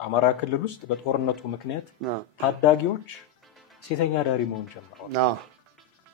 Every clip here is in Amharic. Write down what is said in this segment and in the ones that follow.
አማራ ክልል ውስጥ በጦርነቱ ምክንያት ታዳጊዎች ሴተኛ ዳሪ መሆን ጀምረዋል።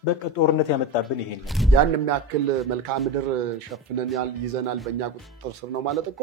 በቃ ጦርነት ያመጣብን ይሄን ነው። ያን የሚያክል መልክዓ ምድር ሸፍነናል ይዘናል በእኛ ቁጥጥር ስር ነው ማለት እኮ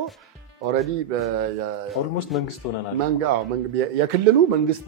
ኦሬዲ ኦልሞስት መንግስት ሆነናል። የክልሉ መንግስት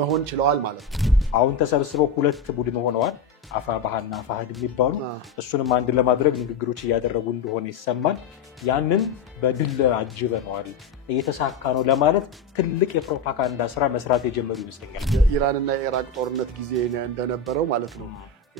መሆን ችለዋል ማለት ነው። አሁን ተሰብስበው ሁለት ቡድን ሆነዋል። አፋባህና አፋህድ የሚባሉ እሱንም አንድ ለማድረግ ንግግሮች እያደረጉ እንደሆነ ይሰማል። ያንን በድል አጅበነዋል እየተሳካ ነው ለማለት ትልቅ የፕሮፓጋንዳ ስራ መስራት የጀመሩ ይመስለኛል። ኢራንና ኢራቅ ጦርነት ጊዜ እንደነበረው ማለት ነው።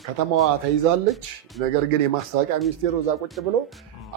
ከተማዋ ተይዛለች። ነገር ግን የማስታወቂያ ሚኒስቴሩ እዛ ቁጭ ብሎ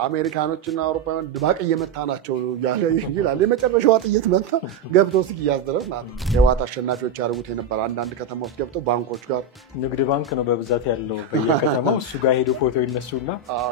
አሜሪካኖችና አውሮፓውያን ድባቅ እየመታናቸው ያለ ይላል። የመጨረሻዋ ጥይት መታ ገብቶ ሲያዝ ድረስ ማለት ነው። የህወሓት አሸናፊዎች ያደርጉት የነበረ አንዳንድ ከተማዎች ገብተው ባንኮች ጋር ንግድ ባንክ ነው በብዛት ያለው በየከተማው እሱ ጋር ሄዶ ፎቶ ይነሱና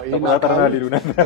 ተቆጣጥረናል ይሉ ነበር።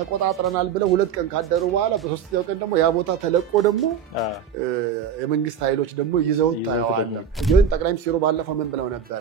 ተቆጣጥረናል ብለው ሁለት ቀን ካደሩ በኋላ በሶስተኛው ቀን ደግሞ ያ ቦታ ተለቆ ደግሞ የመንግስት ኃይሎች ደግሞ ይዘው ታየዋል። ግን ጠቅላይ ሚኒስትሩ ባለፈው ምን ብለው ነበረ?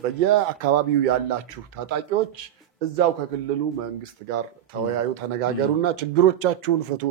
በየአካባቢው ያላችሁ ታጣቂዎች እዛው ከክልሉ መንግስት ጋር ተወያዩ፣ ተነጋገሩና ችግሮቻችሁን ፍቱ።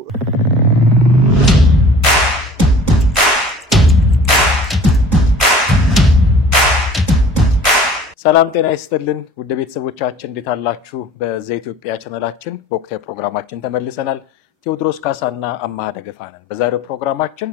ሰላም ጤና ይስጥልን ውድ ቤተሰቦቻችን እንዴት አላችሁ? በዘኢትዮጵያ ቻናላችን በወቅታዊ ፕሮግራማችን ተመልሰናል። ቴዎድሮስ ካሳና አማሃ ደገፋ ነን። በዛሬው ፕሮግራማችን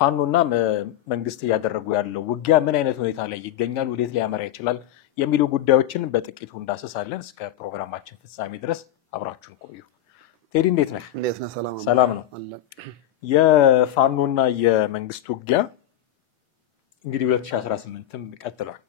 ፋኖና መንግስት እያደረጉ ያለው ውጊያ ምን አይነት ሁኔታ ላይ ይገኛል፣ ወዴት ሊያመራ ይችላል የሚሉ ጉዳዮችን በጥቂቱ እንዳስሳለን። እስከ ፕሮግራማችን ፍጻሜ ድረስ አብራችሁን ቆዩ። ቴዲ እንዴት ነህ? እንዴት ነህ? ሰላም ነው። የፋኖና የመንግስት ውጊያ እንግዲህ 2018ም ቀጥሏል።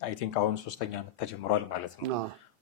አይ ቲንክ አሁን 3ኛ ዓመት ተጀምሯል ማለት ነው።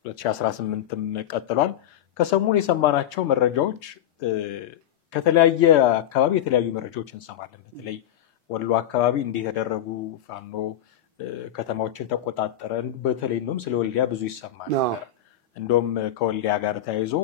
2018ም ቀጥሏል። ከሰሞኑ የሰማናቸው መረጃዎች ከተለያየ አካባቢ የተለያዩ መረጃዎች እንሰማለን። በተለይ ወሎ አካባቢ እንዴት ተደረጉ ፋኖ ከተማዎችን ተቆጣጠረ። በተለይ እንደውም ስለ ወልዲያ ብዙ ይሰማል። እንደውም ከወልዲያ ጋር ተያይዞ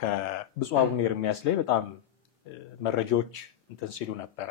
ከብፁዕ አቡነ ኤርሚያስ ላይ በጣም መረጃዎች እንትን ሲሉ ነበረ።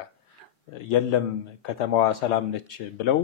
የለም ከተማዋ ሰላም ነች ብለው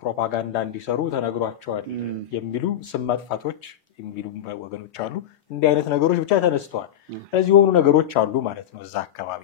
ፕሮፓጋንዳ እንዲሰሩ ተነግሯቸዋል የሚሉ ስም ማጥፋቶች የሚሉ ወገኖች አሉ። እንዲህ አይነት ነገሮች ብቻ ተነስተዋል። ስለዚህ የሆኑ ነገሮች አሉ ማለት ነው። እዛ አካባቢ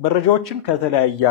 መረጃዎችን ከተለያየ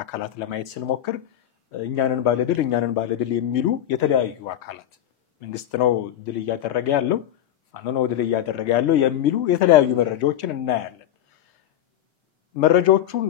አካላት ለማየት ስንሞክር እኛንን ባለድል የሚሉ የተለያዩ አካላት መንግስት ነው ድል እያደረገ ያለው፣ ፋኖ ነው ድል እያደረገ ያለው የሚሉ የተለያዩ መረጃዎችን እናያለን። መረጃዎቹን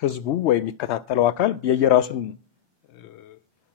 ህዝቡ ወይ የሚከታተለው አካል የየራሱን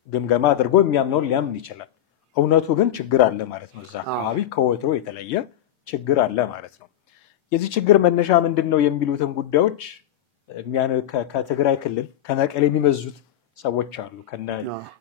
ግምገማ አድርጎ የሚያምነውን ሊያምን ይችላል። እውነቱ ግን ችግር አለ ማለት ነው። እዛ አካባቢ ከወትሮ የተለየ ችግር አለ ማለት ነው። የዚህ ችግር መነሻ ምንድነው የሚሉትን ጉዳዮች ከትግራይ ክልል ከመቀሌ የሚመዙት ሰዎች አሉ።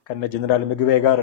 ከነ ጀነራል ምግበይ ጋር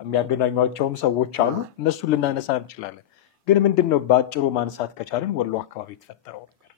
የሚያገናኟቸውም ሰዎች አሉ። እነሱን ልናነሳ እንችላለን። ግን ምንድነው በአጭሩ ማንሳት ከቻልን ወሎ አካባቢ የተፈጠረው ነገር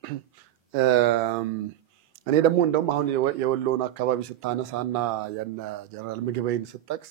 እኔ ደግሞ እንደውም አሁን የወሎን አካባቢ ስታነሳና የነ ጀነራል ምግበይን ስጠቅስ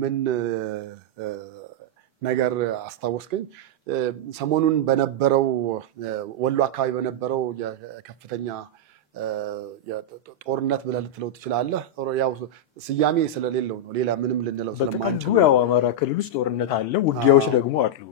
ምን ነገር አስታወስከኝ? ሰሞኑን በነበረው ወሎ አካባቢ በነበረው የከፍተኛ ጦርነት ብለህ ልትለው ትችላለህ። ያው ስያሜ ስለሌለው ነው፣ ሌላ ምንም ልንለው ስለማንችል ያው አማራ ክልል ውስጥ ጦርነት አለ፣ ውጊያዎች ደግሞ አሉ።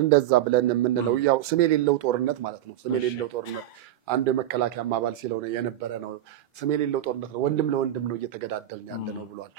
እንደዛ ብለን የምንለው ያው ስም የሌለው ጦርነት ማለት ነው። ስም የሌለው ጦርነት አንድ የመከላከያ አባል ሲለው ነው የነበረ ነው። ስም የሌለው ጦርነት ነው፣ ወንድም ለወንድም ነው እየተገዳደልን ያለ ነው ብሏል።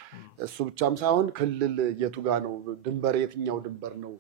እሱ ብቻም ሳይሆን ክልል የቱ ጋር ነው ድንበር፣ የትኛው ድንበር ነው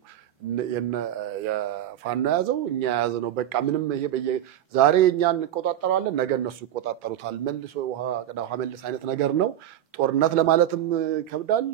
የፋኖ ያዘው እኛ ያዘ ነው። በቃ ምንም ይሄ ዛሬ እኛን እንቆጣጠራለን ነገ እነሱ ይቆጣጠሩታል፣ መልሶ ውሃ መልስ አይነት ነገር ነው። ጦርነት ለማለትም ይከብዳል፣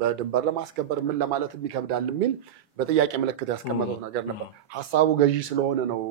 በድንበር ለማስከበር ምን ለማለትም ይከብዳል የሚል በጥያቄ ምልክት ያስቀመጠው ነገር ነበር። ሐሳቡ ገዢ ስለሆነ ነው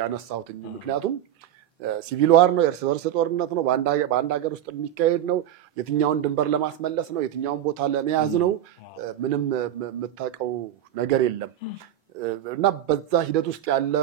ያነሳሁት። ምክንያቱም ሲቪል ዋር ነው፣ የእርስ በርስ ጦርነት ነው፣ በአንድ ሀገር ውስጥ የሚካሄድ ነው። የትኛውን ድንበር ለማስመለስ ነው፣ የትኛውን ቦታ ለመያዝ ነው፣ ምንም የምታውቀው ነገር የለም እና በዛ ሂደት ውስጥ ያለ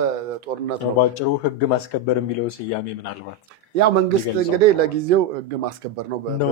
ጦርነት ነው። ባጭሩ ህግ ማስከበር የሚለው ስያሜ ምናልባት ያው መንግስት እንግዲህ ለጊዜው ህግ ማስከበር ነው ብሎ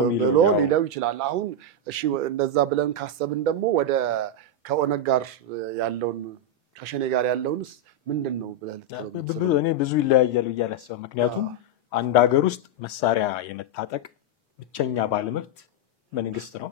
ሊለው ይችላል። አሁን እሺ እንደዛ ብለን ካሰብን ደግሞ ወደ ከኦነግ ጋር ያለውን ከሸኔ ጋር ያለውንስ ምንድነው ብለህ ልትለው? እኔ ብዙ ይለያያል ብዬ አላስብም። ምክንያቱም አንድ ሀገር ውስጥ መሳሪያ የመታጠቅ ብቸኛ ባለመብት መንግስት ነው።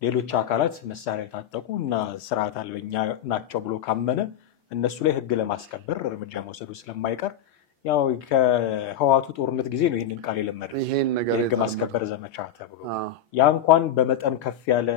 ሌሎች አካላት መሳሪያ የታጠቁ እና ስርዓት አልበኛ ናቸው ብሎ ካመነ እነሱ ላይ ህግ ለማስከበር እርምጃ መውሰዱ ስለማይቀር ያው ከህዋቱ ጦርነት ጊዜ ነው ይሄንን ቃል የለመደው የህግ ማስከበር ዘመቻ ተብሎ ያ እንኳን በመጠን ከፍ ያለ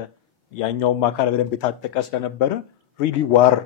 ያኛውም አካል በደንብ የታጠቀ ስለነበረ ሪሊ ዋር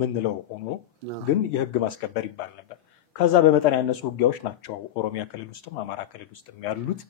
ምንለው ሆኖ ግን የህግ ማስከበር ይባል ነበር። ከዛ በመጠን ያነሱ ውጊያዎች ናቸው ኦሮሚያ ክልል ውስጥም አማራ ክልል ውስጥም ያሉት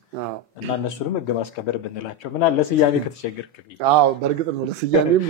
እና እነሱንም ህግ ማስከበር ብንላቸው ምን አለ ስያሜ ከተቸገርክ ቢ በእርግጥ ነው ለስያሜም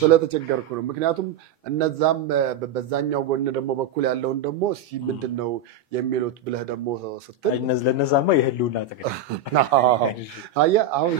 ስለተቸገርኩ ነው። ምክንያቱም እነዛም በዛኛው ጎን ደግሞ በኩል ያለውን ደግሞ እስቲ ምንድነው የሚሉት ብለህ ደግሞ ስትል ለነዛማ የህልውና ትግል አሁን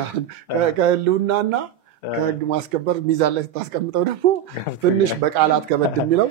ከህልውናና ከህግ ማስከበር ሚዛን ላይ ስታስቀምጠው ደግሞ ትንሽ በቃላት ከበድ የሚለው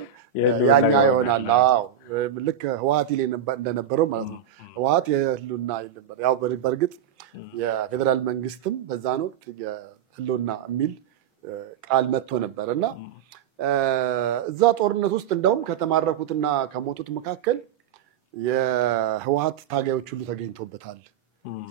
ያኛ ይሆናል። ልክ ህወሓት ይል እንደነበረው ማለት ነው። ህወሓት የህልውና ይል ነበር። ያው በእርግጥ የፌደራል መንግስትም በዛን ወቅት የህልውና የሚል ቃል መጥቶ ነበር እና እዛ ጦርነት ውስጥ እንደውም ከተማረኩትና ከሞቱት መካከል የህወሓት ታጋዮች ሁሉ ተገኝተውበታል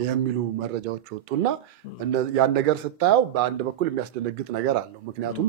የሚሉ መረጃዎች ወጡና ያን ነገር ስታየው በአንድ በኩል የሚያስደነግጥ ነገር አለው። ምክንያቱም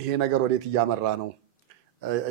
ይሄ ነገር ወዴት እያመራ ነው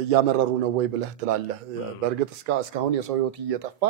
እያመረሩ ነው ወይ ብለህ ትላለህ። በእርግጥ እስካሁን የሰው ህይወት እየጠፋ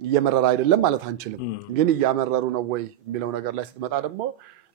እየመረረ አይደለም ማለት አንችልም። ግን እያመረሩ ነው ወይ የሚለው ነገር ላይ ስትመጣ ደግሞ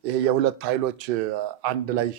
ይሄ የሁለት ኃይሎች አንድ ላይ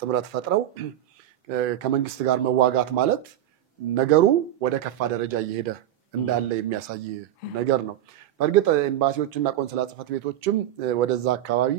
ጥምረት ፈጥረው ከመንግስት ጋር መዋጋት ማለት ነገሩ ወደ ከፋ ደረጃ እየሄደ እንዳለ የሚያሳይ ነገር ነው። በእርግጥ ኤምባሲዎችና ቆንስላ ጽሕፈት ቤቶችም ወደዛ አካባቢ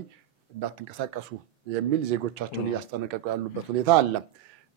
እንዳትንቀሳቀሱ የሚል ዜጎቻቸውን እያስጠነቀቁ ያሉበት ሁኔታ አለ።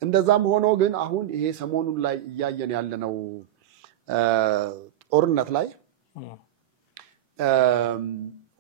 እንደዛም ሆኖ ግን አሁን ይሄ ሰሞኑን ላይ እያየን ያለነው ጦርነት ላይ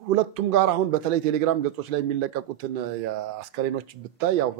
ሁለቱም ጋር አሁን በተለይ ቴሌግራም ገጾች ላይ የሚለቀቁትን የአስከሬኖች ብታይ ያው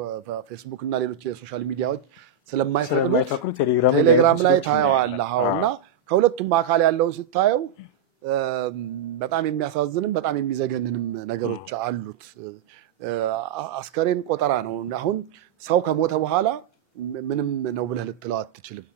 ፌስቡክ እና ሌሎች የሶሻል ሚዲያዎች ስለማይፈቅዱ ቴሌግራም ላይ ታየዋለህ እና ከሁለቱም አካል ያለውን ስታየው በጣም የሚያሳዝንም በጣም የሚዘገንንም ነገሮች አሉት። አስከሬን ቆጠራ ነው። አሁን ሰው ከሞተ በኋላ ምንም ነው ብለህ ልትለው አትችልም።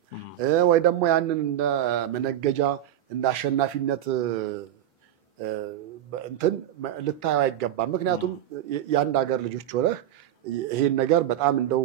ወይ ደግሞ ያንን እንደ መነገጃ እንደ አሸናፊነት እንትን ልታየው አይገባም። ምክንያቱም የአንድ ሀገር ልጆች ሆነህ ይሄን ነገር በጣም እንደው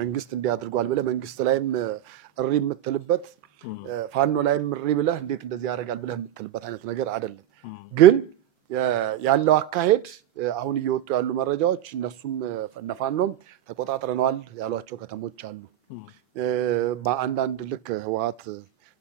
መንግስት እንዲያድርጓል ብለህ መንግስት ላይም እሪ የምትልበት ፋኖ ላይም እሪ ብለህ እንዴት እንደዚህ ያደርጋል ብለህ የምትልበት አይነት ነገር አይደለም። ግን ያለው አካሄድ አሁን እየወጡ ያሉ መረጃዎች እነሱም ፋኖም ተቆጣጥረናል ያሏቸው ከተሞች አሉ። በአንዳንድ ልክ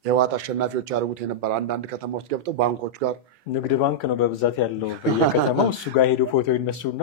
የህወሓት አሸናፊዎች ያደርጉት የነበረ አንዳንድ ከተማዎች ገብተው ባንኮች ጋር ንግድ ባንክ ነው በብዛት ያለው በየከተማው እሱ ጋር ሄዶ ፎቶ ይነሱና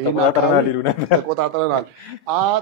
ተቆጣጥረናል ይሉ ነበር።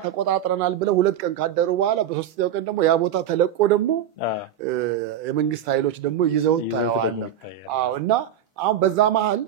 ተቆጣጥረናል ብለው 2 ቀን ካደሩ በኋላ በ3ኛው ቀን ደግሞ ያ ቦታ ተለቆ ደግሞ የመንግስት ኃይሎች ደግሞ ይዘው ታየዋል። እና አሁን በዛ መሀል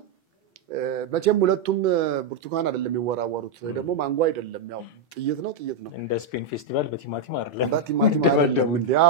መቼም ሁለቱም ብርቱካን አይደለም የሚወራወሩት ወይ ደግሞ ማንጎ አይደለም። ያው ጥይት ነው። እንደ ስፔን ፌስቲቫል በቲማቲም አይደለም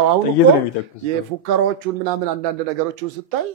አሁን የፉከራዎቹን ምናምን አንዳንድ ነገሮችን ስታይ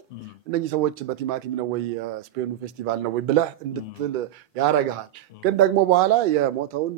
እነዚህ ሰዎች በቲማቲም ነው ወይ ስፔኑ ፌስቲቫል ነው ወይ ብለህ እንድትል ያረጋሃል። ግን ደግሞ በኋላ የሞተውን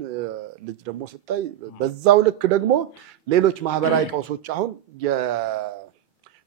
ልጅ ደግሞ ስታይ በዛው ልክ ደግሞ ሌሎች ማህበራዊ ቀውሶች አሁን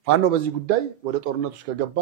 ፋኖ በዚህ ጉዳይ ወደ ጦርነት ውስጥ ከገባ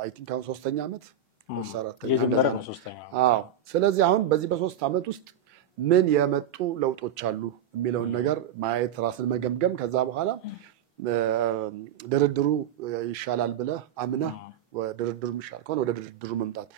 አይ ቲንክ አሁን 3ኛ ዓመት ስለዚህ አሁን በዚህ በ3 ዓመት ውስጥ ምን የመጡ ለውጦች አሉ የሚለውን ነገር ማየት ራስን መገምገም ከዛ በኋላ ድርድሩ ይሻላል ብለህ አምነህ ድርድሩ ይሻል ከሆነ ወደ ድርድሩ መምጣት።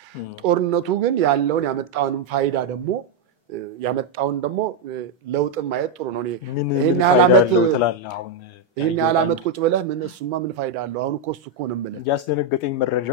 ጦርነቱ ግን ያለውን ያመጣውን ፋይዳ ደግሞ ያመጣውን ደግሞ ለውጥ ማየት ጥሩ ነው። ይሄን ያህል ዓመት ቁጭ ብለህ እሱማ ምን ፋይዳ አለው አሁን እኮ እሱ እኮ ነው የምልህ። ያስደነገጠኝ መረጃ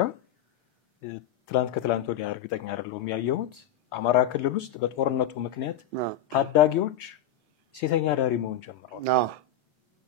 ከትላንት ወዲያ እርግጠኛ አይደለሁም ያየሁት አማራ ክልል ውስጥ በጦርነቱ ምክንያት ታዳጊዎች ሴተኛ ዳሪ መሆን ጀምረዋል።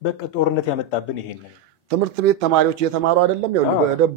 በቃ ጦርነት ያመጣብን ይሄን ነው። ትምህርት ቤት ተማሪዎች እየተማሩ አይደለም።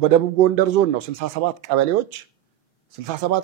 በደቡብ ጎንደር ዞን ነው 67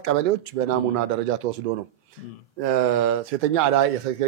ቀበሌዎች በናሙና ደረጃ ተወስዶ ነው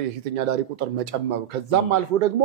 የሴተኛ ዳሪ ቁጥር መጨመሩ። ከዛም አልፎ ደግሞ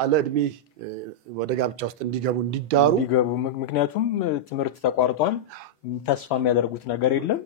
አለ እድሜ ወደ ጋብቻ ውስጥ እንዲገቡ ምክንያቱም ትምህርት ተቋርጧል። ተስፋ የሚያደርጉት ነገር የለም።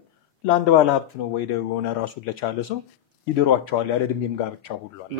ለአንድ ባለ ሀብት ነው ወይ የሆነ ራሱን ለቻለ ሰው ይድሯቸዋል። ያለ እድሜም ጋብቻ ሁሉ አለ።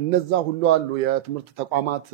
እነዛ ሁሉ አሉ። የትምህርት ተቋማት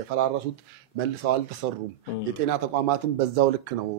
የፈራረሱት መልሰው አልተሰሩም። የጤና ተቋማትም በዛው ልክ ነው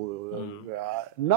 እና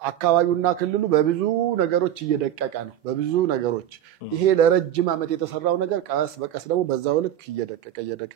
አካባቢውና ክልሉ በብዙ ነገሮች እየደቀቀ ነው። በብዙ ነገሮች ይሄ ለረጅም ዓመት የተሰራው ነገር ቀስ በቀስ ደግሞ በዛው ልክ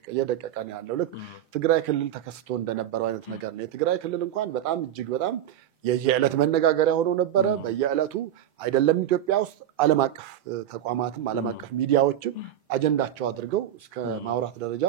እየደቀቀ ነው ያለው። ልክ ትግራይ ክልል ተከስቶ እንደነበረው አይነት ነገር ነው። የትግራይ ክልል እንኳን በጣም እጅግ በጣም የየዕለት መነጋገሪያ ሆኖ ነበረ። በየዕለቱ አይደለም ኢትዮጵያ ውስጥ ዓለም አቀፍ ተቋማትም ዓለም አቀፍ ሚዲያዎችም አጀንዳቸው አድርገው እስከ ማውራት ደረጃ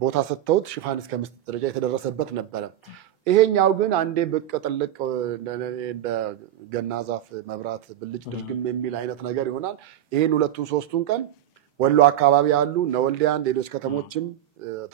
ቦታ ሰጥተውት ሽፋን እስከ መስጠት ደረጃ የተደረሰበት ነበረ። ይሄኛው ግን አንዴ ብቅ ጥልቅ እንደ ገና ዛፍ መብራት ብልጭ ድርግም የሚል አይነት ነገር ይሆናል። ይሄን 2-3 ቀን ወሎ አካባቢ ያሉ እነ ወልዲያን ሌሎች ከተሞችም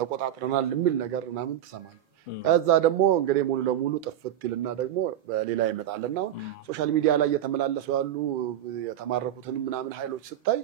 ተቆጣጥረናል የሚል ነገር ምናምን ትሰማለህ። ከዛ ደግሞ እንግዲህ ሙሉ ለሙሉ ጥፍት ይልና ደግሞ በሌላ ይመጣልና ሶሻል ሚዲያ ላይ እየተመላለሱ ያሉ የተማረኩትን ምናምን ኃይሎች ስታይ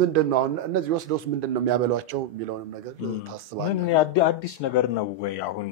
ምንድነው እነዚህ ወስደውስ ምንድነው የሚያበሏቸው የሚለውንም ነገር ታስባለህ። ምን አዲስ ነገር ነው ወይ አሁን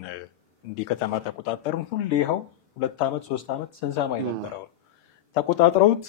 እንዲህ ከተማ ተቆጣጠርን ሁሌ ይኸው 2 ዓመት 3 ዓመት ስንሰማ የነበረው ተቆጣጥረውት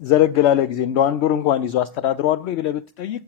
ዘለግ ላለ ጊዜ እንደው አንድ ወር እንኳን ይዞ አስተዳድረዋል ብለህ ብትጠይቅ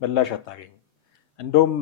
ምላሽ አታገኝም። እንደውም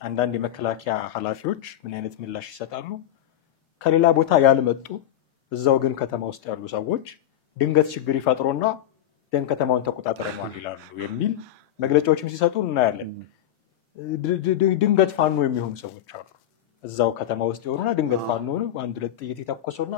አንዳንድ የመከላከያ ኃላፊዎች ምን አይነት ምላሽ ይሰጣሉ? ከሌላ ቦታ ያልመጡ እዛው ግን ከተማ ውስጥ ያሉ ሰዎች ድንገት ችግር ይፈጥሩና ደን ከተማውን ተቆጣጥረናል ይላሉ የሚል መግለጫዎችም ሲሰጡ እናያለን። ድንገት ፋኖ የሚሆኑ ሰዎች አሉ እዛው ከተማ ውስጥ ይሆኑና ድንገት ፋኖ ነው አንድ ሁለት ጥይት ይተኮሱና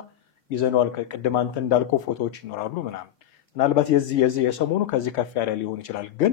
ይዘነዋል። ቅድም አንተ እንዳልከው ፎቶዎች ይኖራሉ ምናምን። ምናልባት የዚህ የሰሞኑ ከዚህ ከፍ ያለ ሊሆን ይችላል። ግን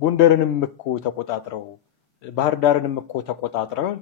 ጎንደርንም እኮ ተቆጣጥረው ባህር ዳርንም እኮ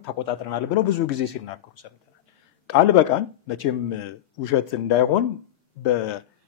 ተቆጣጥረናል ብለው ብዙ ጊዜ ሲናገሩ ሰምተናል። ቃል በቃል መቼም ውሸት እንዳይሆን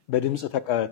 በድምጽ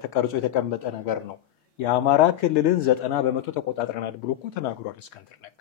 ተቀርጾ የተቀመጠ ነገር ነው። የአማራ ክልልን 90% ተቆጣጥረናል ብሎ እኮ ተናግሯል እስክንድር ነጋ።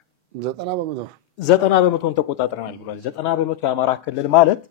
90% ተቆጣጥረናል ብሏል። 90% የአማራ ክልል ማለት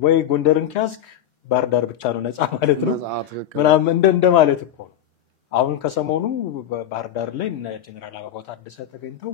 ወይ ጎንደርን ከያዝክ ባህር ዳር ብቻ ነው ነፃ ማለት ነው ምናምን እንደ ማለት እኮ ነው። አሁን ከሰሞኑ ባህር ዳር ላይ እና ጀነራል አበባው ታደሰ ተገኝተው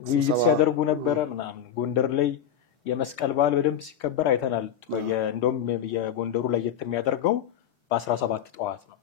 ውይይት ሲያደርጉ ነበረ ምናምን። ጎንደር ላይ የመስቀል በዓል በደንብ ሲከበር አይተናል። እንደውም የጎንደሩ ላይ የሚያደርገው በ17 ጠዋት ነው።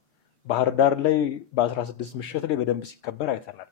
ባህር ዳር ላይ በ16 ምሽት ላይ በደንብ ሲከበር አይተናል።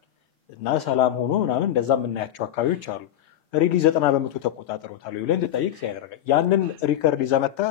እና ሰላም ሆኖ ምናምን እንደዛ የምናያቸው አካባቢዎች አሉ። ሪሊ 90% ተቆጣጥረውታል ብለህ እንድጠይቅ ሲያደርጋል። ያንን ሪከርድ ይዘህ መተህ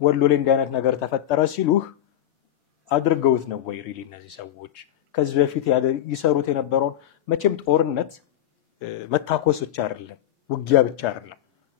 ወሎ ላይ እንዲህ አይነት ነገር ተፈጠረ ሲሉህ አድርገውት ነው ወይ ሪሊ እነዚህ ሰዎች ከዚህ በፊት ይሰሩት የነበረውን? መቼም ጦርነት መታኮስ ብቻ አይደለም፣ ውጊያ ብቻ አይደለም፣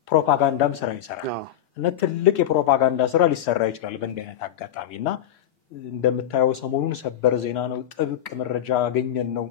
ፕሮፓጋንዳም ስራ ይሰራል። እና ትልቅ የፕሮፓጋንዳ ስራ ሊሰራ ይችላል በእንዲህ አይነት አጋጣሚ። እና እንደምታየው ሰሞኑን ሰበር ዜና ነው፣ ጥብቅ መረጃ አገኘን ነው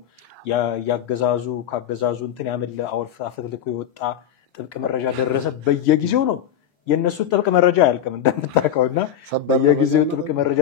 ካገዛዙ እንትን ያመለ አፍትልኮ የወጣ ጥብቅ መረጃ ደረሰ። በየጊዜው ነው የነሱ ጥብቅ መረጃ አያልቅም እንደምታውቀውና በየጊዜው ጥብቅ መረጃ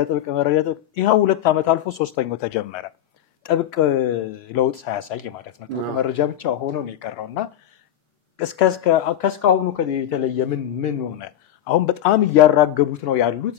ይሄው 2 ዓመት አልፎ 3ኛው ተጀመረ። ጥብቅ ለውጥ ሳያሳይ ማለት ነው። ጥብቅ መረጃ ብቻ ሆኖ ነው የቀረውና ከስካሁኑ የተለየ ምን ሆነ? አሁን በጣም እያራገቡት ነው ያሉት።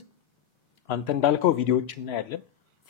አንተ እንዳልከው ቪዲዮዎች እናያለን፣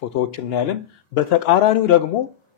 ፎቶዎች እናያለን። በተቃራኒው ደግሞ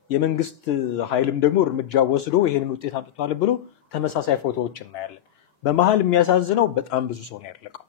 የመንግስት ኃይልም ደግሞ እርምጃ ወስዶ ይሄንን ውጤት አምጥቷል ብሎ ተመሳሳይ ፎቶዎች እናያለን። በመሃል የሚያሳዝነው በጣም ብዙ ሰው ነው ያለቀው።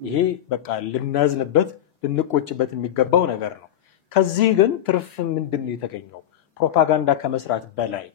ይሄ በቃ ልናዝንበት ልንቆጭበት የሚገባው ነገር ነው። ከዚህ ግን ትርፍ ምንድን ነው የተገኘው? ፕሮፓጋንዳ ከመስራት በላይ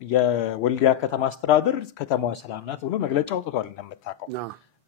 የወልዲያ ከተማ አስተዳደር ከተማዋ ሰላም ናት ብሎ መግለጫ አውጥቷል እንደምታውቀው።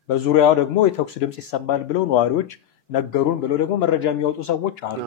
በዙሪያው ደግሞ የተኩስ ድምጽ ይሰማል ብለው ነዋሪዎች ነገሩን ብለው ደግሞ መረጃ የሚያወጡ ሰዎች አሉ።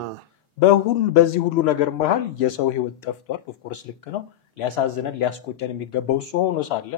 በዚህ ሁሉ ነገር መሃል የሰው ህይወት ጠፍቷል። ኦፍኮርስ ልክ ነው። ሊያሳዝነን ሊያስቆጨን የሚገባው እሱ ሆኖ ሳለ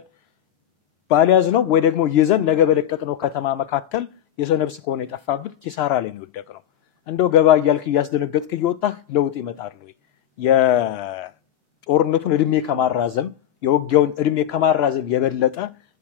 ባልያዝ ነው ወይ ደግሞ ይዘን ነገ በለቀቅነው ከተማ መካከል የሰው ነፍስ ከሆነ የጠፋብን ኪሳራ ላይ ነው የወደቅነው። እንደው ገባ እያልክ እያስደነገጥክ እየወጣህ ለውጥ ይመጣል ወይ? የጦርነቱን እድሜ ከማራዘም የውጊያውን እድሜ ከማራዘም የበለጠ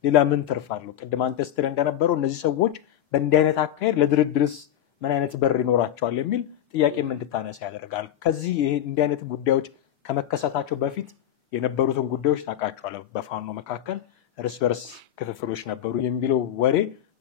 ሌላ ምን ትርፍ አለው? ቅድም አንተ ስትል እንደነበረው እነዚህ ሰዎች በእንዲህ አይነት አካሄድ ለድርድርስ ምን አይነት በር ይኖራቸዋል የሚል ጥያቄም እንድታነሳ ያደርጋል። ከዚህ ይሄ እንዲህ አይነት ጉዳዮች ከመከሰታቸው በፊት የነበሩትን ጉዳዮች ታውቃቸዋለህ። በፋኖ መካከል እርስ በርስ ክፍፍሎች ነበሩ የሚለው ወሬ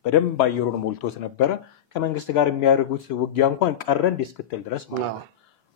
በደንብ አየሩን ሞልቶት ነበረ። ከመንግስት ጋር የሚያደርጉት ውጊያ እንኳን ቀረ እስክትል ድረስ ማለት ነው።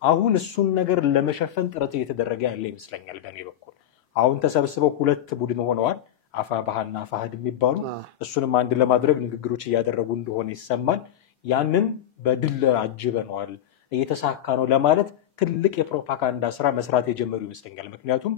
አሁን እሱን ነገር ለመሸፈን ጥረት እየተደረገ ያለ ይመስለኛል በእኔ በኩል። አሁን ተሰብስበው 2 ቡድን ሆነዋል፣ አፋብኃና አፋሕድ የሚባሉ። እሱንም አንድ ለማድረግ ንግግሮች እያደረጉ እንደሆነ ይሰማል። ያንን በድል አጅበነዋል፣ እየተሳካ ነው ለማለት ትልቅ የፕሮፓጋንዳ ስራ መስራት የጀመሩ ይመስለኛል። ምክንያቱም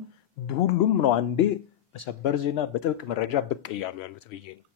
ሁሉም ነው አንዴ በሰበር ዜና በጥብቅ መረጃ ብቅ እያሉ ያሉት ብዬ ነው።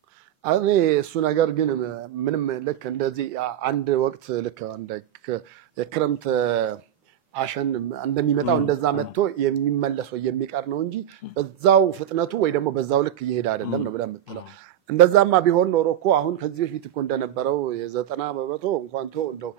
እኔ እሱ ነገር ግን ምንም ልክ እንደዚህ አንድ ወቅት ልክ እንደ የክረምት አሸን እንደሚመጣው እንደዛ መጥቶ የሚመለሰው የሚቀር ነው እንጂ በዛው ፍጥነቱ ወይ ደግሞ በዛው ልክ እየሄደ አይደለም ነው ብለህ የምትለው። እንደዛማ ቢሆን ኖሮ እኮ አሁን ከዚህ በፊት እኮ እንደነበረው የ90% እንኳን እንደው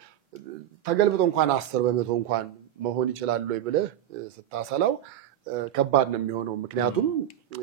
ተገልብጦ እንኳን 10% እንኳን መሆን ይችላል ወይ ብለህ ስታሰላው ከባድ ነው የሚሆነው። ምክንያቱም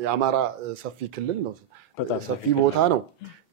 የአማራ ሰፊ ክልል ነው፣ ሰፊ ቦታ ነው።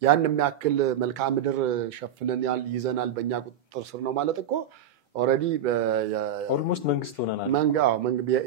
ያን የሚያክል መልክዓ ምድር ሸፍነናል ይዘናል በእኛ ቁጥጥር ስር ነው ማለት እኮ ኦልሬዲ ኦልሞስት መንግስት ሆነናል።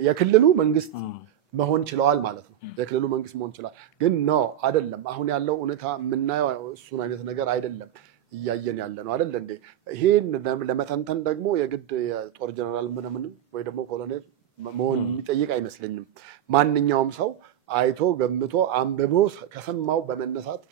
የክልሉ መንግስት መሆን ችለዋል ማለት ነው። የክልሉ መንግስት መሆን ይችላል። ግን ነው አይደለም። አሁን ያለው እውነታ የምናየው እሱን አይነት ነገር አይደለም እያየን ያለ ነው አይደል እንዴ? ይሄን ለመተንተን ደግሞ የግድ የጦር ጀነራል ምንም ወይ ደግሞ ኮሎኔል መሆን የሚጠይቅ አይመስለኝም። ማንኛውም ሰው አይቶ ገምቶ አንብቦ ከሰማው በመነሳት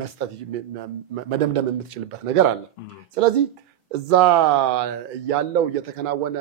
መስጠት መደምደም የምትችልበት ነገር አለ። ስለዚህ እዛ ያለው እየተከናወነ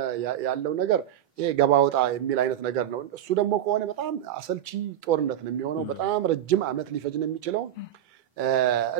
ያለው ነገር ይሄ ገባ ወጣ የሚል አይነት ነገር ነው። እሱ ደግሞ ከሆነ በጣም አሰልቺ ጦርነት ነው የሚሆነው። በጣም ረጅም ዓመት ሊፈጅ ነው የሚችለው።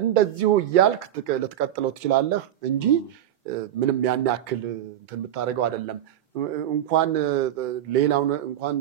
እንደዚሁ እያልክ ልትቀጥለው ትችላለህ እንጂ ምንም ያን ያክል እንትን የምታደርገው አይደለም። እንኳን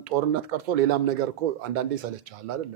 ጦርነት ቀርቶ ሌላም ነገር እኮ አንዳንዴ ይሰለችሃል አይደል?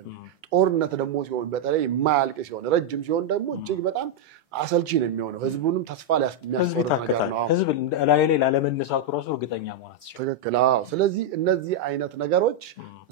ጦርነት ደግሞ ሲሆን በተለይ የማያልቅ ሲሆን ረጅም ሲሆን ደግሞ እጅግ በጣም አሰልቺ ነው የሚሆነው። ህዝቡንም ተስፋ የሚያስቆርጥ ነገር ነው። ህዝብ ላይ ላለመነሳቱ ራሱ እርግጠኛ መሆን አትችልም። ትክክል። አዎ። ስለዚህ እነዚህ አይነት ነገሮች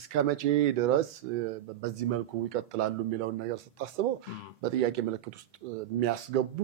እስከ መቼ ድረስ በዚህ መልኩ ይቀጥላሉ የሚለውን ነገር ስታስበው በጥያቄ ምልክት ውስጥ የሚያስገቡ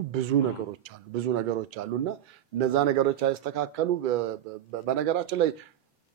ብዙ ነገሮች አሉና እነዛ ነገሮች አይስተካከሉ። በነገራችን ላይ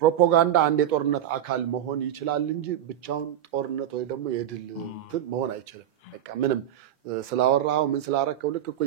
ፕሮፓጋንዳ አንድ የጦርነት አካል መሆን ይችላል እንጂ ብቻውን ጦርነት ወይ ደግሞ የድል እንትን መሆን አይችልም። በቃ ምንም ስላወራው ምን ስላረከው ልክ እኮ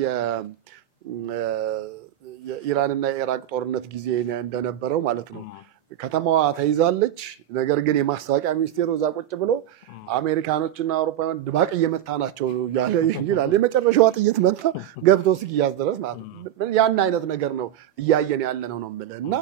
የኢራንና የኢራቅ ጦርነት ጊዜ እንደነበረው ማለት ነው። ከተማዋ ተይዛለች። ነገር ግን የማስታወቂያ ሚኒስቴሩ እዛ ቁጭ ብሎ አሜሪካኖችና አውሮፓውያን ድባቅ እየመታ ናቸው ይላል። የመጨረሻዋ ጥይት መታ ገብቶ እስኪያዝ ድረስ ማለት ነው። ያን አይነት ነገር ነው እያየን ያለ ነው የምልህ። እና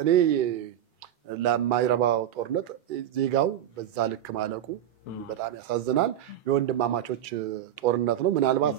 እኔ ለማይረባው ጦርነት ዜጋው በዛ ልክ ማለቁ በጣም ያሳዝናል። የወንድማማቾች ጦርነት ነው። ምናልባት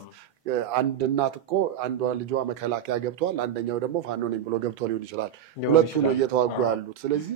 አንድ እናት እኮ አንዷ ልጇ መከላከያ ገብቷል፣ አንደኛው ደግሞ ፋኖ ነኝ ብሎ ገብቶ ሊሆን ይችላል። ሁለቱ ነው እየተዋጉ ያሉት። ስለዚህ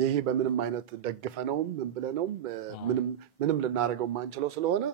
ይሄ በምንም አይነት ደግፈነውም ምን ብለነውም ምንም ልናደርገው የማንችለው ስለሆነ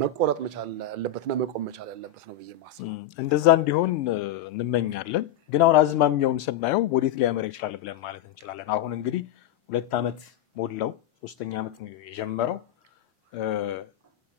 መቆረጥ መቻል ያለበትና መቆም መቻል ያለበት ነው ብዬ ማስበው። እንደዛ እንዲሆን እንመኛለን። ግን አሁን አዝማሚያውን ስናየው ወዴት ሊያመራ ይችላል ብለን ማለት እንችላለን። አሁን እንግዲህ 2 ዓመት ሞላው፣ 3ኛ ዓመት ነው የጀመረው።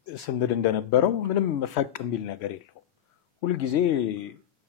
ስንል እንደነበረው ምንም ፈቅ የሚል ነገር የለውም። ሁልጊዜ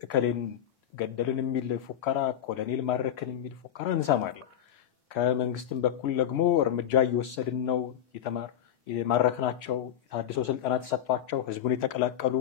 እከሌን ገደልን የሚል ፉከራ፣ ኮሎኔል ማረክን የሚል ፉከራ እንሰማለን። ከመንግስትም በኩል ደግሞ እርምጃ እየወሰድን ነው፣ የማረክናቸው የታድሶ ስልጠና ተሰጥቷቸው ህዝቡን የተቀላቀሉ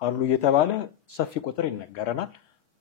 አሉ እየተባለ ሰፊ ቁጥር ይነገረናል።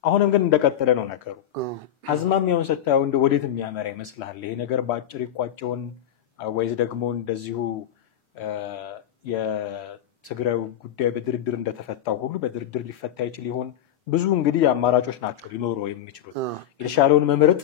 አሁንም ግን እንደቀጠለ ነው ነገሩ። አዝማሚያውን ስታየው ወዴት የሚያመራ ይመስልሃል? ይሄ ነገር በአጭር ይቋጨውን ወይስ ደግሞ እንደዚሁ የትግራይ ጉዳይ በድርድር እንደተፈታው ሁሉ በድርድር ሊፈታ ይችል ይሆን? ብዙ እንግዲህ አማራጮች ናቸው ሊኖሩ የሚችሉት። የተሻለውን መምረጥ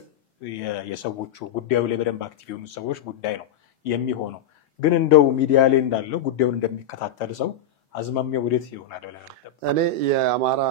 የሰዎቹ ጉዳዩ ላይ በደንብ አክቲቭ የሆኑ ሰዎች ጉዳይ ነው የሚሆነው። ግን እንደው ሚዲያ ላይ እንዳለው ጉዳዩን እንደሚከታተል ሰው አዝማሚያው ወዴት ይሆናል ብለህ ነው? እኔ የአማራ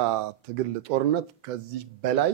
ትግል ጦርነት ከዚህ በላይ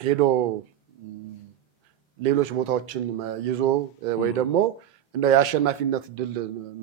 ሄዶ ሌሎች ቦታዎችን ይዞ ወይ ደግሞ እንደ የአሸናፊነት ድል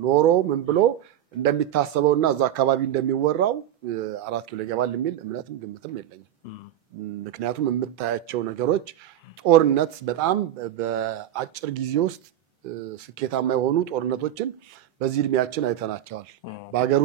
ኖሮ ምን ብሎ እንደሚታሰበውና እዛ አካባቢ እንደሚወራው 4 ኪሎ ይገባል የሚል እምነትም ግምትም የለኝም። ምክንያቱም የምታያቸው ነገሮች ጦርነት በጣም በአጭር ጊዜ ውስጥ ስኬታማ የሆኑ ጦርነቶችን በዚህ እድሜያችን አይተናቸዋል። በሀገር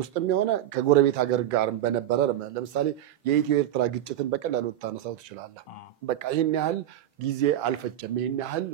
ውስጥም የሆነ ከጎረቤት ሀገር ጋር በነበረ ለምሳሌ የኢትዮ ኤርትራ ግጭትን በቀላሉ ልታነሳው ትችላለህ። በቃ ይህን ያህል ጊዜ አልፈጀም። ይህን ያህል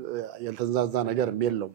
ያልተንዛዛ ነገር የለውም።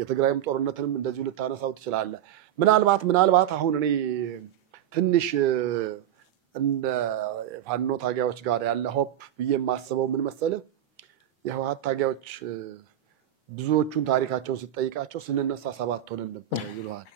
የትግራይም ጦርነትንም እንደዚሁ ልታነሳው ትችላለህ። ምናልባት አሁን እኔ ትንሽ እንደ ፋኖ ታጋዮች ጋር ያለ ሆፕ ብዬ የማስበው ምን መሰለህ? የህወሓት ታጋዮች ብዙዎቹን ታሪካቸውን ስትጠይቃቸው ስንነሳ 7 ሆነን ነበረ ይለዋል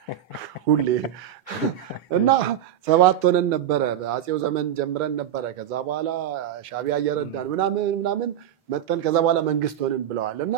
ሁሌ እና 7 ሆነን ነበረ በአፄው ዘመን ጀምረን ነበረ ከዛ በኋላ ሻዕቢያ እየረዳን ምናምን መተን ከዛ በኋላ መንግስት ሆነን ብለዋል እና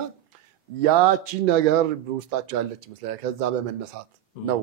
ያቺ ነገር ውስጣቸው ያለች ይመስላል ከዛ በመነሳት ነው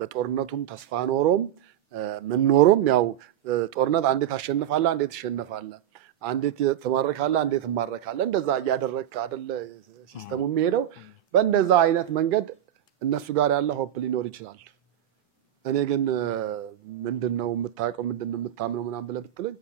በጦርነቱም ተስፋ ኖሮም ምን ኖሮም ያው ጦርነት አንዴ ታሸንፋለህ አንዴ ትሸነፋለህ አንዴ ትማረካለህ አንዴ ትማረካለህ እንደዛ እያደረግክ አይደለ ሲስተሙ የሚሄደው በእንደዛ አይነት መንገድ እነሱ ጋር ያለ ሆፕ ሊኖር ይችላል እኔ ግን ምንድነው የምታውቀው ምንድነው የምታምነው ምናምን ብለህ ብትለኝ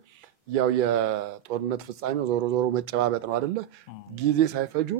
ያው የጦርነት ፍጻሜው ዞሮ ዞሮ መጨባበጥ ነው አይደለ ጊዜ ሳይፈጁ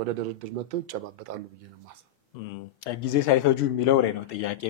ወደ ድርድር መጥተው ይጨባበጣሉ ብዬ ነው የማስበው ጊዜ ሳይፈጁ የሚለው ላይ ነው ጥያቄ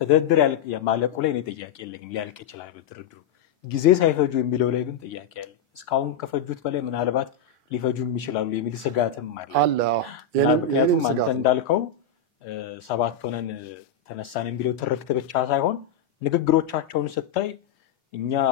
በድርድር ማለቁ ላይ ነው ጥያቄ የለኝም ሊያልቅ ይችላል በድርድሩ ጊዜ ሳይፈጁ የሚለው ላይ ግን ጥያቄ አለ እስካሁን ከፈጁት በላይ ምናልባት ሊፈጁም ይችላሉ የሚል ስጋትም አለ ምክንያቱም አንተ እንዳልከው 7 ሆነን ተነሳን የሚለው ትርክት ብቻ ሳይሆን ንግግሮቻቸውን ስታይ እኛ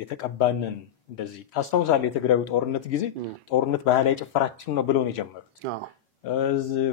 የተቀባንን እንደዚህ ታስታውሳለህ የትግራዩ ጦርነት ጊዜ ጦርነት ባህላዊ ጭፈራችን ነው ብለው ነው የጀመሩት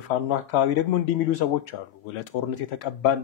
ፋኖ አካባቢ ደግሞ እንደሚሉ ሰዎች አሉ ለጦርነት የተቀባን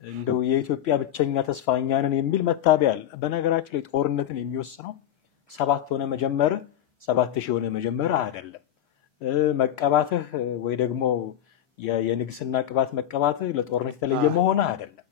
እንደው የኢትዮጵያ ብቸኛ ተስፋ እኛ ነን የሚል መታበያ አለ በነገራችን ላይ ጦርነትን የሚወስነው 7 ሆነ መጀመር 7000 ሆነ መጀመር አይደለም መቀባትህ ወይ ደግሞ የንግስና ቅባት መቀባትህ ለጦርነት የተለየ መሆን አይደለም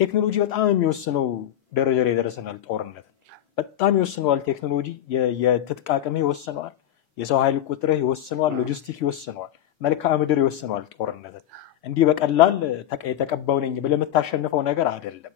ቴክኖሎጂ በጣም የሚወስነው ደረጃ ላይ ደረሰናል ጦርነት በጣም ይወስነዋል ቴክኖሎጂ የትጥቅ አቅምህ ይወስነዋል የሰው ኃይል ቁጥርህ ይወስነዋል ሎጂስቲክ ይወስነዋል መልክዓ ምድር ይወስነዋል ጦርነት እንዲህ በቀላል የተቀባው ነኝ ብለህ የምታሸንፈው ነገር አይደለም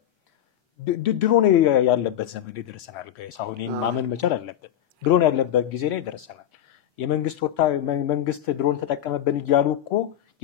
ድሮን ያለበት ዘመን ላይ ደርሰናል ጋይስ አሁን ማመን መቻል አለበት ድሮን ያለበት ጊዜ ላይ ደርሰናል መንግስት ድሮን ተጠቀመብን እያሉ እኮ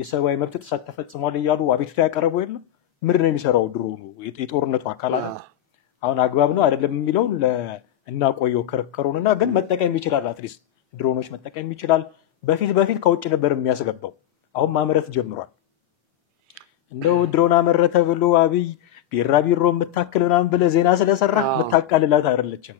የሰብአዊ መብት ጥሰት ተፈጽሟል እያሉ አቤቱታ ያቀርቡ የለም ምንድን ነው የሚሰራው ድሮኑ የጦርነቱ አካል አይደል አሁን አግባብ ነው አይደለም የሚለውን እናቆየው ክርክሩንና ግን መጠቀም ይችላል አትሊስት ድሮኖች መጠቀም ይችላል በፊት ከውጭ ነበር የሚያስገባው አሁን ማምረት ጀምሯል እንደው ድሮን አመረተ ብሎ አብይ ቢራቢሮ መታከል ምናምን ብለህ ዜና ስለሰራ መታቀልላት አይደለችም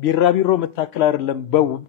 ቢራቢሮ መታከል አይደለም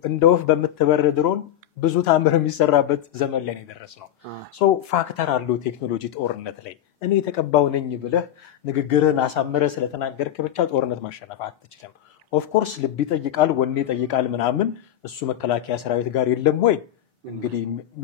እንደወፍ በመተበር ድሮን ብዙ ታምር የሚሰራበት ዘመን ላይ ነው የደረስነው ሶ ፋክተር አለው ቴክኖሎጂ ጦርነት ላይ እኔ የተቀባው ነኝ ብለህ ንግግርህን አሳምረህ ስለተናገርክ ብቻ ጦርነት ማሸነፍ አትችልም ኦፍ ኮርስ ልብ ይጠይቃል ወኔ ይጠይቃል ምናምን እሱ መከላከያ ሰራዊት ጋር የለም ወይ እንግዲህ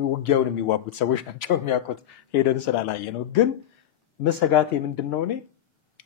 ውጊያውን የሚዋጉት ሰዎች ናቸው የሚያውቁት ሄደን ስላላየ ነው ግን መሰጋቴ ምንድነው እኔ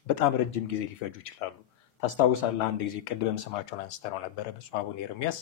በጣም ረጅም ጊዜ ሊፈጁ ይችላሉ ታስታውሳለህ አንድ ጊዜ ቀድመም ስማቸውን አንስተነው ነበር በጽዋ አቡነ ኤርሚያስ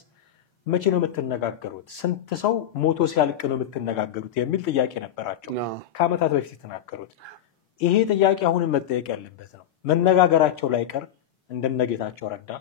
መቼ ነው የምትነጋገሩት ስንት ሰው ሞቶ ሲያልቅ ነው የምትነጋገሩት የሚል ጥያቄ ነበራቸው ከአመታት በፊት የተናገሩት ይሄ ጥያቄ አሁንም መጠየቅ ያለበት ነው መነጋገራቸው ላይ ቀር እንደነጌታቸው ረዳ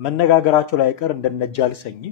መነጋገራቸው ላይ ቀር እንደነጃል ሰኝ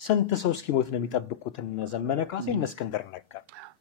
ስንት ሰው እስኪሞት ነው የሚጠብቁት ዘመነ ካሴ እስክንድር ነጋ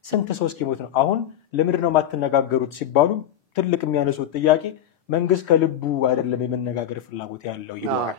ስንት ሰው እስኪሞት ነው አሁን ለምንድን ነው የማትነጋገሩት ሲባሉ ትልቅ የሚያነሱት ጥያቄ መንግስት ከልቡ አይደለም የመነጋገር ፍላጎት ያለው ይላል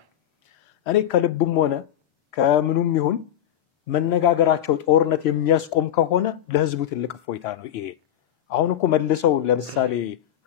እኔ ከልቡም ሆነ ከምኑም ይሁን መነጋገራቸው ጦርነት የሚያስቆም ከሆነ ለህዝቡ ትልቅ ፎይታ ነው ይሄ አሁን እኮ መልሰው ለምሳሌ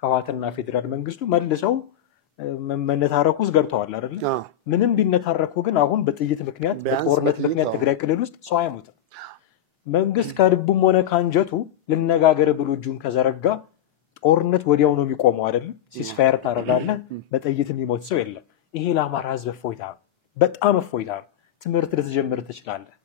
ህወሓትና ፌደራል መንግስቱ መልሰው መነታረኩስ ገብተዋል አይደል ምንም ቢነታረኩ ግን አሁን በጥይት ምክንያት በጦርነት ምክንያት ትግራይ ክልል ውስጥ ሰው አይሞትም መንግስት ከልቡም ሆነ ካንጀቱ ልነጋገር ብሎ እጁን ከዘረጋ ጦርነት ወዲያው ነው የሚቆመው አይደል ሲስፋየር ታረጋለህ በጥይት የሚሞት ሰው የለም ይሄ ለአማራ ህዝብ ፎይታ በጣም ፎይታ ትምህርት ልትጀምር ትችላለህ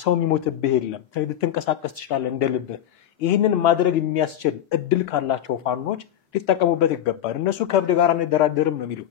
ሰው የሚሞትብህ የለም ልትንቀሳቀስ ትችላለህ እንደልብህ ይሄንን ማድረግ የሚያስችል እድል ካላቸው ፋኖች ሊጠቀሙበት ይገባል እነሱ ከብድ ጋር እንደራደርም ነው የሚለው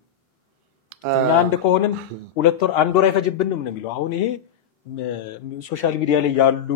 እና አንድ ከሆነን 2 ወር 1 ወር አይፈጅብንም ነው የሚለው አሁን ይሄ ሶሻል ሚዲያ ላይ ያሉ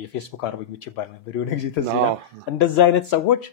የፌስቡክ አርበኞች ይባል ነበር የሆነ ጊዜ ተዝላ እንደዛ አይነት ሰዎች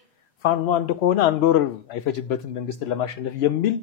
ፋኖ አንድ ከሆነ 1 ወር አይፈጅበትም መንግስትን ለማሸነፍ የሚል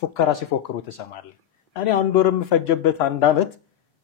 ፉከራ ሲፎክሩ ተሰማለህ እኔ 1 ወር የምፈጀበት 1 አመት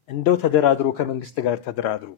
እንደው ተደራድሮ ከመንግስት ጋር ተደራድሮ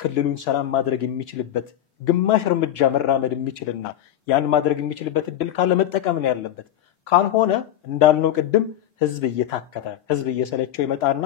ክልሉን ሰላም ማድረግ የሚችልበት ግማሽ እርምጃ መራመድ የሚችልና ያን ማድረግ የሚችልበት እድል ካለ መጠቀም ነው ያለበት ካልሆነ እንዳልነው ቅድም ህዝብ እየታከተ ህዝብ እየሰለቸው ይመጣና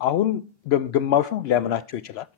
አሁን ግማሹ ሊያምናቸው ይችላል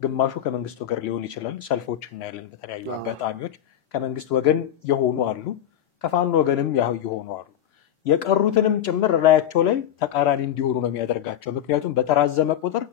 ግማሹ ከመንግስት ወገን ሊሆን ይችላል ሰልፎች እናያለን በተለያዩ አጋጣሚዎች ከመንግስት ወገን የሆኑ አሉ ከፋኖ ወገንም የሆኑ አሉ የቀሩትንም ጭምር ራያቸው ላይ ተቃራኒ እንዲሆኑ ነው የሚያደርጋቸው ምክንያቱም በተራዘመ ቁጥር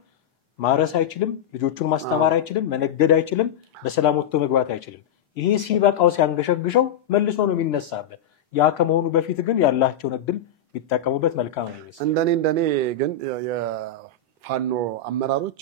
ማረስ አይችልም፣ ልጆቹን ማስተማር አይችልም፣ መነገድ አይችልም፣ በሰላም ወጥቶ መግባት አይችልም። ይሄ ሲበቃው ሲያንገሸግሸው መልሶ ነው የሚነሳበት። ያ ከመሆኑ በፊት ግን ያላቸውን እድል ቢጠቀሙበት መልካም ነው ይመስል። እንደኔ ግን የፋኖ አመራሮች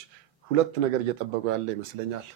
ሁለት ነገር እየጠበቁ ያለ ይመስለኛል።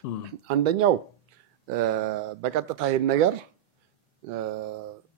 አንደኛው በቀጥታ ይሄን ነገር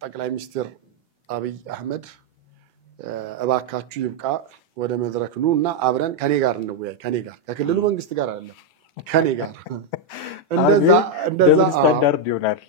ጠቅላይ ሚኒስትር አብይ አህመድ እባካችሁ ይብቃ ወደ መድረክ ኑ እና አብረን ከኔ ጋር እንወያይ፣ ከኔ ጋር ከክልሉ መንግስት ጋር አይደለም ከኔ ጋር እንደዛ ስታንዳርድ ይሆናል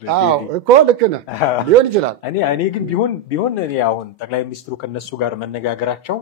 እኮ ልክ ነህ ሊሆን ይችላል። እኔ ግን ቢሆን እኔ አሁን ጠቅላይ ሚኒስትሩ ከነሱ ጋር መነጋገራቸው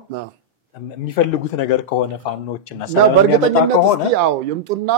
የሚፈልጉት ነገር ከሆነ ፋኖችና ሰላም የሚያመጣ ከሆነ ይምጡና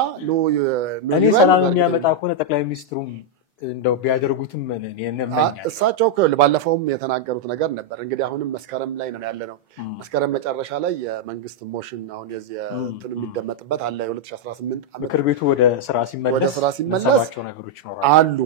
እኔ ሰላም የሚያመጣ ከሆነ ጠቅላይ ሚኒስትሩም እንደው ቢያደርጉትም እሳቸው ባለፈውም የተናገሩት ነገር ነበር። እንግዲህ አሁንም መስከረም ላይ ነው ያለ ነው። መስከረም መጨረሻ ላይ የመንግስት ሞሽን አሁን የዚህ እንትን የሚደመጥበት አለ። የ2018 ምክር ቤቱ ወደ ስራ ሲመለስ ነገሮች ይኖራሉ አሉ።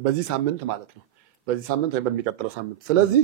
በዚህ ሳምንት ማለት ነው፣ በዚህ ሳምንት ወይ በሚቀጥለው ሳምንት። ስለዚህ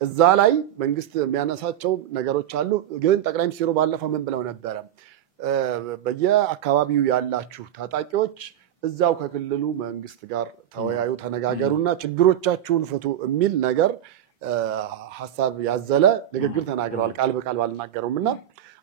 እዛ ላይ መንግስት የሚያነሳቸው ነገሮች አሉ። ግን ጠቅላይ ሚኒስትሩ ባለፈው ምን ብለው ነበረ? በየአካባቢው ያላችሁ ታጣቂዎች እዛው ከክልሉ መንግስት ጋር ተወያዩ፣ ተነጋገሩና ችግሮቻችሁን ፍቱ የሚል ነገር ሐሳብ ያዘለ ንግግር ተናግረዋል። ቃል በቃል ባልናገረውም እና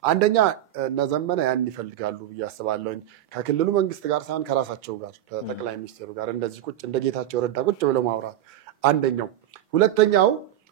አንደኛ እነ ዘመነ ያን ይፈልጋሉ ብዬ አስባለሁ። ከክልሉ መንግስት ጋር ሳይሆን ከራሳቸው ጋር ከጠቅላይ ሚኒስትሩ ጋር እንደዚህ ቁጭ እንደ ጌታቸው ረዳ ቁጭ ብለው ማውራት አንደኛው። ሁለተኛው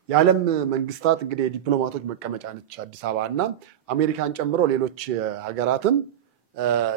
የዓለም መንግስታት እንግዲህ የዲፕሎማቶች መቀመጫ ነች አዲስ አበባ እና አሜሪካን ጨምሮ ሌሎች ሀገራትም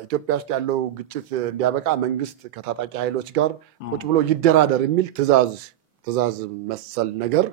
ኢትዮጵያ ውስጥ ያለው ግጭት እንዲያበቃ መንግስት ከታጣቂ ኃይሎች ጋር ቁጭ ብሎ ይደራደር የሚል ትዕዛዝ መሰል ነገር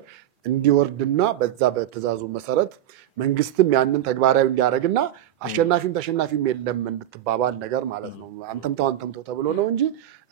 እንዲወርድና በዛ በትዕዛዙ መሰረት መንግስትም ያንን ተግባራዊ እንዲያደርግና አሸናፊም ተሸናፊም የለም እንድትባባል ነገር ማለት ነው። አንተምተው ተብሎ ነው እንጂ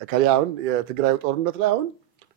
ከያውን የትግራዩ ጦርነት ላይ አሁን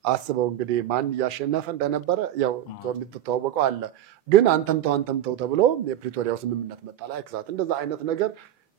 አስበው እንግዲህ ማን እያሸነፈ እንደነበረ ያው የምትተዋወቀው አለ። ግን አንተምተው ተብሎ የፕሪቶሪያው ስምምነት መጣ ላይ ክሳት እንደዛ አይነት ነገር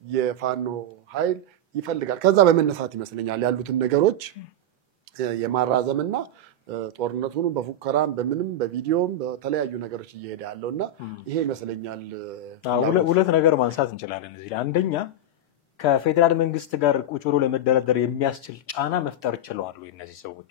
የፋኖ ኃይል ይፈልጋል። ከዛ በመነሳት ይመስለኛል ያሉትን ነገሮች የማራዘምና ጦርነቱን በፉከራም በምንም በቪዲዮም በተለያዩ ነገሮች እየሄደ ያለውና ይሄ ይመስለኛል። ሁለት ነገር ማንሳት እንችላለን እዚህ ላይ። አንደኛ ከፌዴራል መንግስት ጋር ቁጭ ብሎ ለመደራደር የሚያስችል ጫና መፍጠር ችለዋል ወይ እነዚህ ሰዎች?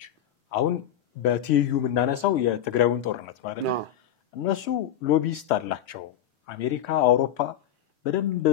አሁን በትይዩ የምናነሳው የትግራዩን ጦርነት ማለት ነው። እነሱ ሎቢስት አላቸው። አሜሪካ፣ አውሮፓ በደንብ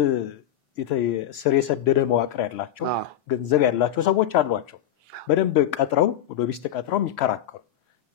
ስር የሰደደ መዋቅር ያላቸው ገንዘብ ያላቸው ሰዎች አሏቸው። በደንብ ቀጥረው ሎቢስት ቀጥረው የሚከራከሩ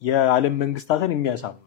የዓለም መንግስታትን የሚያሳምኑ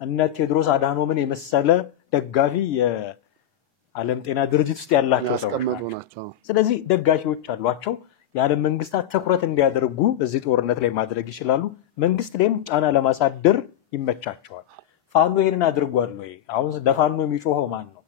እነ ቴድሮስ አድሃኖምን የመሰለ ደጋፊ የዓለም ጤና ድርጅት ውስጥ ያላቸው ሰዎች ናቸው። ስለዚህ ደጋፊዎች አሏቸው። የዓለም መንግስታት ትኩረት እንዲያደርጉ በዚህ ጦርነት ላይ ማድረግ ይችላሉ። መንግስት ላይም ጫና ለማሳደር ይመቻቸዋል። ፋኖ ይሄንን አድርጓል ወይ? አሁን ለፋኖ የሚጮኸው ማን ነው?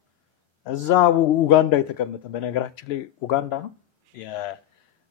እዛ ኡጋንዳ የተቀመጠ በነገራችን ላይ ኡጋንዳ ነው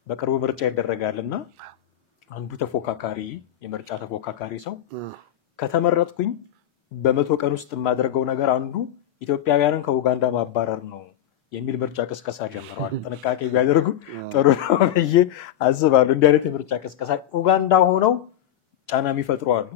በቅርቡ ምርጫ ይደረጋልና አንዱ ተፎካካሪ የምርጫ ተፎካካሪ ሰው ከተመረጥኩኝ በ100 ቀን ውስጥ የማደርገው ነገር አንዱ ኢትዮጵያውያንን ከኡጋንዳ ማባረር ነው የሚል ምርጫ ቅስቀሳ ጀምረዋል። ጥንቃቄ ቢያደርጉ ጥሩ ነው ብዬ አስባለሁ። እንዲህ አይነት የምርጫ ቅስቀሳ ኡጋንዳ ሆነው ጫና የሚፈጥሩ አሉ፣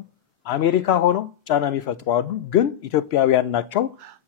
አሜሪካ ሆነው ጫና የሚፈጥሩ አሉ። ግን ኢትዮጵያውያን ናቸው።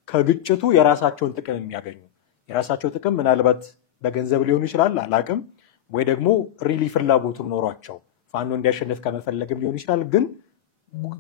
ከግጭቱ የራሳቸውን ጥቅም የሚያገኙ የራሳቸው ጥቅም ምናልባት በገንዘብ ሊሆን ይችላል አላቅም፣ ወይ ደግሞ ሪሊ ፍላጎቱም ኖሯቸው ፋኖ እንዲያሸንፍ ከመፈለግም ሊሆን ይችላል። ግን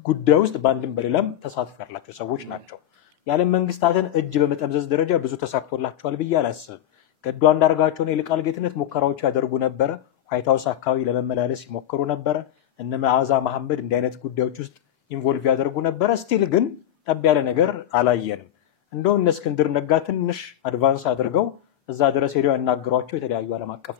ጉዳይ ውስጥ በአንድም በሌላም ተሳትፎ ያላቸው ሰዎች ናቸው። የዓለም መንግስታትን እጅ በመጠምዘዝ ደረጃ ብዙ ተሳክቶላቸዋል ብዬ አላስብም። ገዱ አንዳርጋቸውን የይልቃል ጌትነት ሙከራዎች ያደርጉ ነበረ። ዋይት ሀውስ አካባቢ ለመመላለስ ይሞክሩ ነበረ። እነ መዓዛ መሐመድ እንዲህ አይነት ጉዳዮች ውስጥ ኢንቮልቭ ያደርጉ ነበረ። ስቲል ግን ጠብ ያለ ነገር አላየንም። እንደው እነ እስክንድር ነጋ ትንሽ አድቫንስ አድርገው እዛ ድረስ ሄደው ያናገሯቸው የተለያዩ ዓለም አቀፍ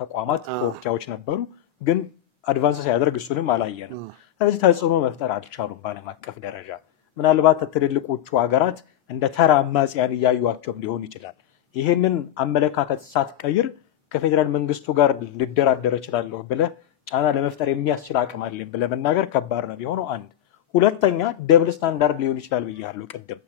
ተቋማት ተወካዮች ነበሩ። ግን አድቫንስ ሲያደርግ እሱንም አላየንም። ስለዚህ ተጽዕኖ መፍጠር አልቻሉም በዓለም አቀፍ ደረጃ። ምናልባት ትልልቆቹ ሀገራት እንደ ተራ አማጽያን እያዩቸውም ሊሆን ይችላል። ይሄንን አመለካከት ሳትቀይር ከፌዴራል መንግስቱ ጋር ልደራደር እችላለሁ ብለህ ጫና ለመፍጠር የሚያስችል አቅም አለኝ ብለህ መናገር ከባድ ነው የሚሆነው። አንድ ሁለተኛ ደብል ስታንዳርድ ሊሆን ይችላል ብያለሁ ቅድም።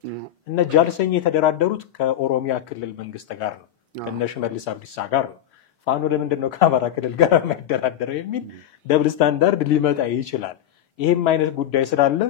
እነ ጃልሰኝ የተደራደሩት ከኦሮሚያ ክልል መንግስት ጋር ነው፣ ከነ ሽመልስ አብዲሳ ጋር ነው። ፋኖ ለምንድን ነው ከአማራ ክልል ጋር የማይደራደረው የሚል ደብል ስታንዳርድ ሊመጣ ይችላል። ይሄም አይነት ጉዳይ ስላለ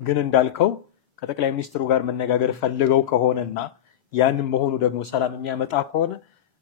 ግን እንዳልከው ከጠቅላይ ሚኒስትሩ ጋር መነጋገር ፈልገው ከሆነና ያንን መሆኑ ደግሞ ሰላም የሚያመጣ ከሆነ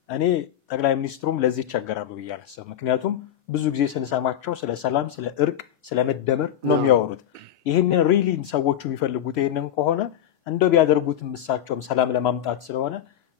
እኔ ጠቅላይ ሚኒስትሩም ለዚህ ይቸገራሉ ብዬ አላስብም። ምክንያቱም ብዙ ጊዜ ስንሰማቸው ስለ ሰላም፣ ስለ እርቅ፣ ስለ መደመር ነው የሚያወሩት። ይህንን ሪሊ ሰዎቹ የሚፈልጉት ይህንን ከሆነ እንደው ቢያደርጉትም እሳቸውም ሰላም ለማምጣት ስለሆነ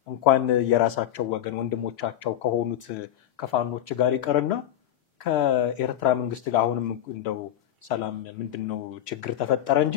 እንኳን የራሳቸው ወገን ወንድሞቻቸው ከሆኑት ከፋኖች ጋር ይቅርና ከኤርትራ መንግስት ጋር አሁንም እንደው ሰላም ምንድነው ችግር ተፈጠረ እንጂ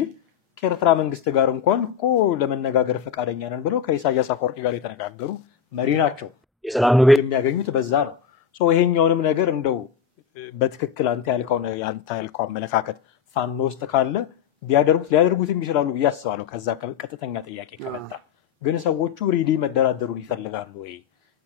ከኤርትራ መንግስት ጋር እንኳን እኮ ለመነጋገር ፈቃደኛ ነን ብለው ከኢሳያስ አፈወርቂ ጋር የተነጋገሩ መሪ ናቸው። የሰላም ኖቤል የሚያገኙት በዛ ነው። ይሄኛውንም ነገር እንደው በትክክል አንተ ያልከው አመለካከት ፋኖ ውስጥ ካለ ሊያደርጉትም ይችላሉ ብዬ አስባለሁ። ከዛ ቀጥተኛ ጥያቄ ከመጣ ግን ሰዎቹ ሪዲ መደራደሩን ይፈልጋሉ ወይ?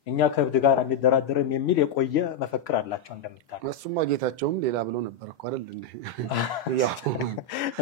እኛ ከብድ ጋር አንደራደርም የሚል የቆየ መፈክር አላቸው እንደሚታወቀው። እሱማ ጌታቸውም ሌላ ብለው ነበር እኮ አይደል እንዴ?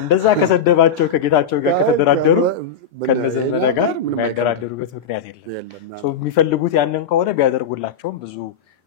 እንደዛ ከሰደባቸው ከጌታቸው ጋር ከተደራደሩ ከነዘመነ ጋር የማይደራደሩበት ምክንያት የለም። የሚፈልጉት ያንን ከሆነ ቢያደርጉላቸውም ብዙ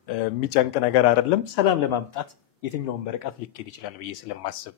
የሚጨንቅ ነገር አይደለም። ሰላም ለማምጣት የትኛውን በርቀት ሊኬድ ይችላል ብዬ ስለማስብ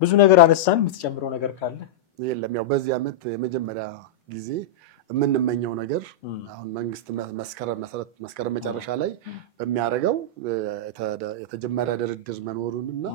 ብዙ ነገር አነሳን። የምትጨምረው ነገር ካለ? የለም። ያው በዚህ ዓመት የመጀመሪያ ጊዜ የምንመኘው ነገር አሁን መንግስት መስከረም መጨረሻ ላይ በሚያደርገው የተጀመረ ድርድር መኖሩንና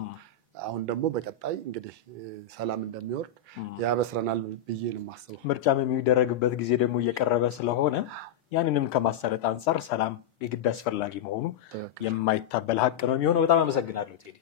አሁን ደግሞ በቀጣይ እንግዲህ ሰላም እንደሚወርድ ያበስረናል ብዬ ነው የማስበው። ምርጫም የሚደረግበት ጊዜ ደግሞ እየቀረበ ስለሆነ ያንንም ከማሳለጥ አንጻር ሰላም የግድ አስፈላጊ መሆኑ የማይታበል ሀቅ ነው የሚሆነው። በጣም አመሰግናለሁ ቴዲ።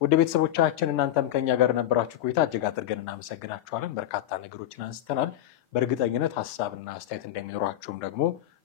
ወደ ቤተሰቦቻችን እናንተም ከኛ ጋር ነበራችሁ ቆይታ እጅግ አድርገን እናመሰግናችኋለን። በርካታ ነገሮችን አንስተናል። በእርግጠኝነት ሀሳብና አስተያየት እንደሚኖራችሁም ደግሞ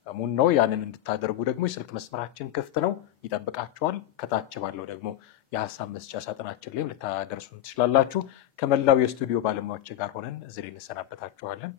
ሙን ነው። ያንን እንድታደርጉ ደግሞ የስልክ መስመራችን ክፍት ነው፣ ይጠብቃችኋል። ከታች ባለው ደግሞ የሀሳብ መስጫ ሳጥናችን ላይም ልታደርሱን ትችላላችሁ። ከመላው የስቱዲዮ ባለሙያዎች ጋር ሆነን እዚህ ላይ እንሰናበታችኋለን።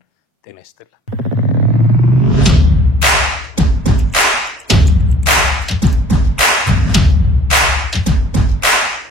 ጤና ይስጥልን።